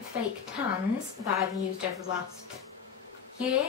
different fake tans that I've used over the last year.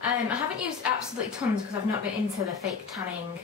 I haven't used absolutely tons because I've not been into the fake tanning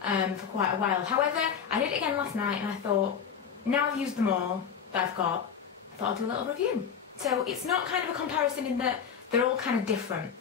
for quite a while. However, I did it again last night and I thought, now I've used them all that I've got, I thought I'd do a little review. So it's not kind of a comparison in that they're all kind of different,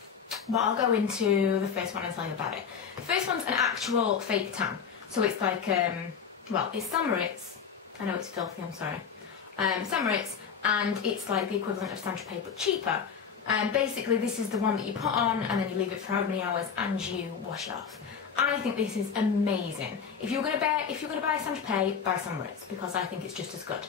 but I'll go into the first one and tell you about it. The first one's an actual fake tan. So it's like, well, it's St. Moriz. I know it's filthy, I'm sorry. St. Moriz, and it's like the equivalent of Saint-Tropez but cheaper. Basically this is the one that you put on and then you leave it for how many hours and you wash it off. I think this is amazing. If you're gonna buy Saint-Tropez, buy St. Moriz because I think it's just as good.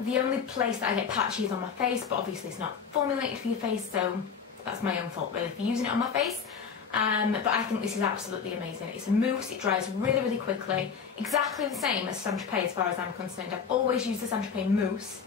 The only place that I get patchy is on my face, but obviously it's not formulated for your face, so that's my own fault really for using it on my face. But I think this is absolutely amazing. It's a mousse, it dries really, really quickly. Exactly the same as Saint-Tropez as far as I'm concerned. I've always used the Saint-Tropez mousse,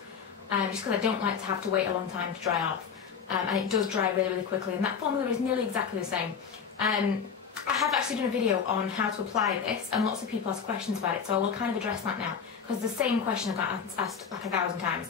just because I don't like to have to wait a long time to dry off. And it does dry really, really quickly, and that formula is nearly exactly the same. I have actually done a video on how to apply this, and lots of people ask questions about it, so I will kind of address that now, because the same question I got asked like 1,000 times.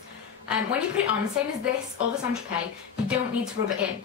When you put it on, the same as this or the Saint-Tropez, you don't need to rub it in.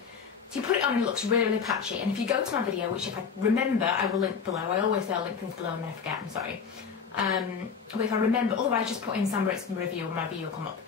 So you put it on and it looks really, really patchy, and if you go to my video, which if I remember I will link below, I always say I'll link things below and then I forget, I'm sorry. But if I remember, otherwise just put in St. Moriz review and my video will come up.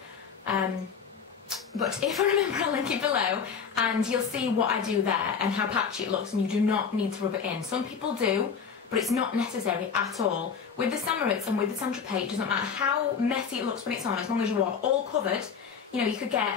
But if I remember, I'll link it below and you'll see what I do there and how patchy it looks, and you do not need to rub it in. Some people do, but it's not necessary at all. With the St. Moriz and with the Saint-Tropez, it doesn't matter how messy it looks when it's on, as long as you are all covered. You know, you could get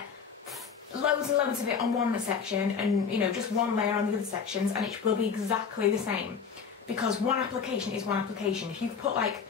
loads and loads of it on one section and, you know, just one layer on the other sections, and it will be exactly the same. Because one application is one application. If you put like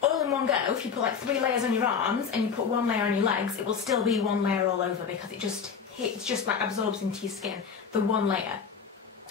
all in one go, if you put like 3 layers on your arms and you put 1 layer on your legs, it will still be 1 layer all over because it just like absorbs into your skin, the 1 layer.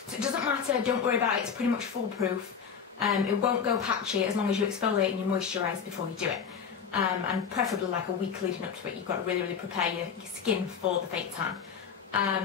So it doesn't matter, don't worry about it, it's pretty much foolproof. It won't go patchy as long as you exfoliate and you moisturise before you do it. And preferably like a week leading up to it, you've got to really, really prepare your skin for the fake tan.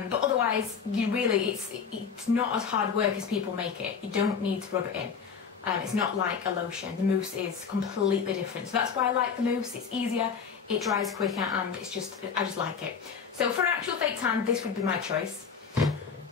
But otherwise, it's not as hard work as people make it. You don't need to rub it in. It's not like a lotion. The mousse is completely different. So that's why I like the mousse. It's easier, it dries quicker, and I just like it. So for an actual fake tan, this would be my choice.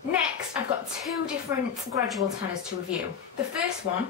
Next, I've got 2 different gradual tanners to review. The first one,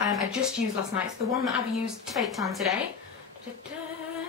I just used last night. So the one that I've used to fake tan today,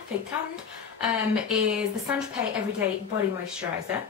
fake tanned, is the Saint-Tropez Everyday Body Moisturiser.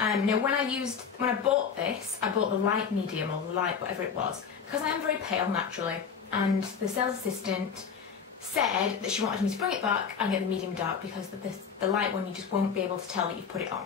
Now when I bought this, I bought the light medium or the light whatever it was, because I am very pale naturally, and the sales assistant said that she wanted me to bring it back and get the medium dark because the light one you just won't be able to tell that you've put it on.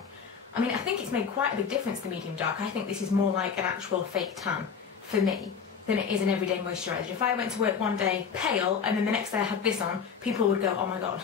I mean, I think it's made quite a big difference, the medium dark. I think this is more like an actual fake tan for me than it is an everyday moisturiser. If I went to work one day pale and then the next day I had this on, people would go, oh my god,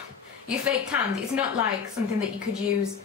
you fake tanned. It's not like something that you could use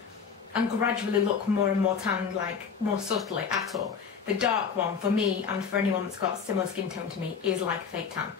and gradually look more and more tanned, like more subtly at all. The dark one, for me and for anyone that's got similar skin tone to me, is like a fake tan.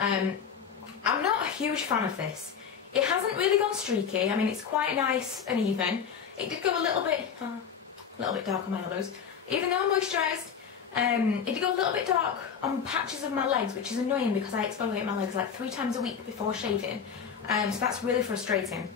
I'm not a huge fan of this. It hasn't really gone streaky. I mean, it's quite nice and even. It did go a little bit dark on my elbows. Even though I'm moisturised, it did go a little bit dark on patches of my legs, which is annoying because I exfoliate my legs like 3 times a week before shaving. So that's really frustrating.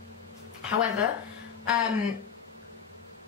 However,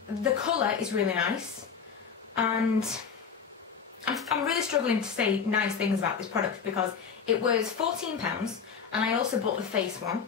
the colour is really nice, and I'm really struggling to say nice things about this product because it was £14, and I also bought the face one,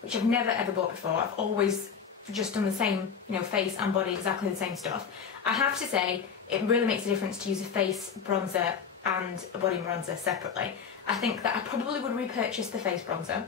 which I've never ever bought before. I've always just done the same, you know, face and body, exactly the same stuff. I have to say, it really makes a difference to use a face bronzer and a body bronzer separately. I think that I probably would repurchase the face bronzer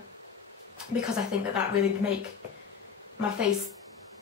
because I think that that really would make my face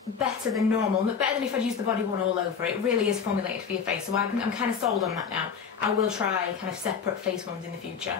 better than normal, but better than if I'd used the body one all over. It really is formulated for your face, so I'm kind of sold on that now. I will try kind of separate face ones in the future.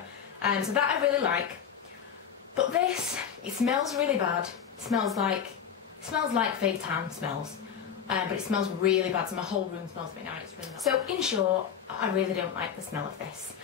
So that I really like. But this, it smells really bad. It smells like fake tan smells. But it smells really bad, so my whole room smells a bit now, and it's really not. So in short, I really don't like the smell of this.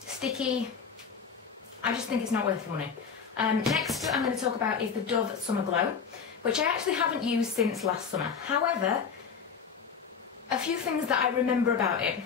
Sticky, I just think it's not worth the money. Next I'm going to talk about is the Dove Summer Glow, which I actually haven't used since last summer. However, a few things that I remember about it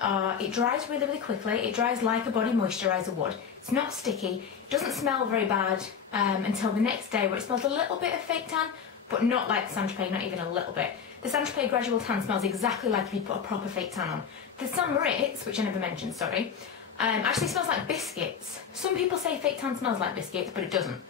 are it dries really, really quickly. It dries like a body moisturiser would. It's not sticky, it doesn't smell very bad until the next day where it smells a little bit of fake tan, but not like the Saint-Tropez, not even a little bit. The Saint-Tropez Gradual Tan smells exactly like if you put a proper fake tan on. The St. Moritz, which I never mentioned, sorry, actually smells like biscuits. Some people say fake tan smells like biscuits, but it doesn't.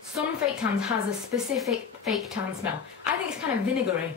Some fake tans has a specific fake tan smell. I think it's kind of vinegary.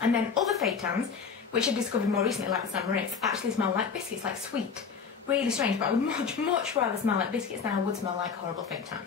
And then other fake tans, which I've discovered more recently, like the St. Moritz, actually smell like biscuits, like sweet. Really strange, but I would much, much rather smell like biscuits than I would smell like a horrible fake tan.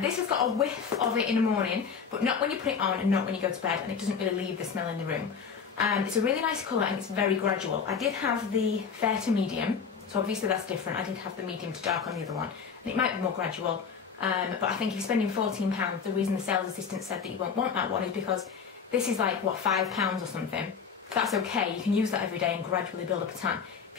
This has got a whiff of it in the morning, but not when you put it on and not when you go to bed, and it doesn't really leave the smell in the room. It's a really nice colour and it's very gradual. I did have the fair to medium, so obviously that's different. I did have the medium to dark on the other one, and it might be more gradual. But I think if you're spending £14, the reason the sales assistant said that you won't want that one is because this is like, what, £5 or something. That's okay, you can use that every day and gradually build up a tan. If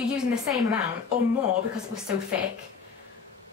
you're using the same amount or more because it was so thick,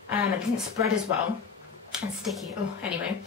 and it didn't spread as well, and sticky, oh, anyway,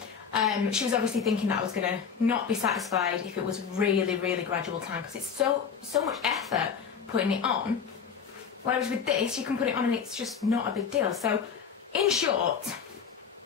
she was obviously thinking that I was going to not be satisfied if it was really, really gradual tan, because it's so much effort putting it on, whereas with this, you can put it on and it's just not a big deal. So, in short,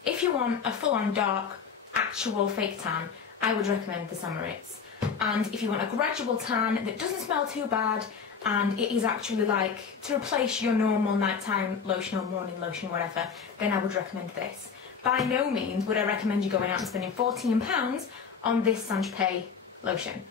if you want a full-on dark, actual fake tan, I would recommend the St. Moritz. And if you want a gradual tan that doesn't smell too bad, and it is actually like to replace your normal nighttime lotion or morning lotion, whatever, then I would recommend this. By no means would I recommend you going out and spending £14 on this Saint-Tropez lotion.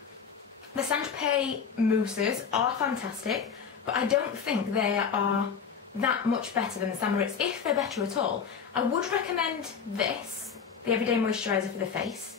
The Saint-Tropez mousses are fantastic, but I don't think they are that much better than the St. Moritz, if they're better at all. I would recommend this, the Everyday Moisturiser for the face,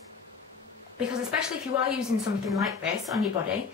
because especially if you are using something like this on your body,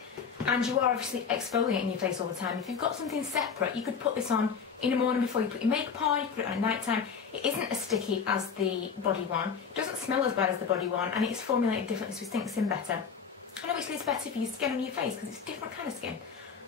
and you are obviously exfoliating your face all the time, if you've got something separate, you could put this on in the morning before you put your makeup on, you put it on at night time. It isn't as sticky as the body one, it doesn't smell as bad as the body one, and it's formulated differently so it sinks in better. And obviously it's better for your skin on your face because it's a different kind of skin.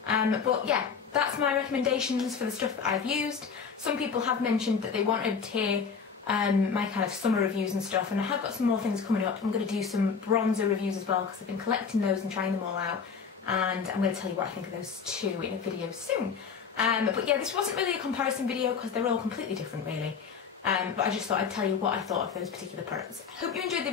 But yeah, that's my recommendations for the stuff that I've used. Some people have mentioned that they wanted to hear my kind of summer reviews and stuff, and I have got some more things coming up. I'm going to do some bronzer reviews as well because I've been collecting those and trying them all out, and I'm going to tell you what I think of those too in a video soon. But yeah, this wasn't really a comparison video because they're all completely different really, but I just thought I'd tell you what I thought of those particular products. Hope you enjoyed the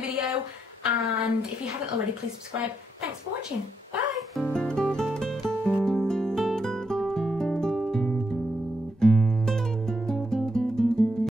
video, and if you haven't already, please subscribe. Thanks for watching. Bye!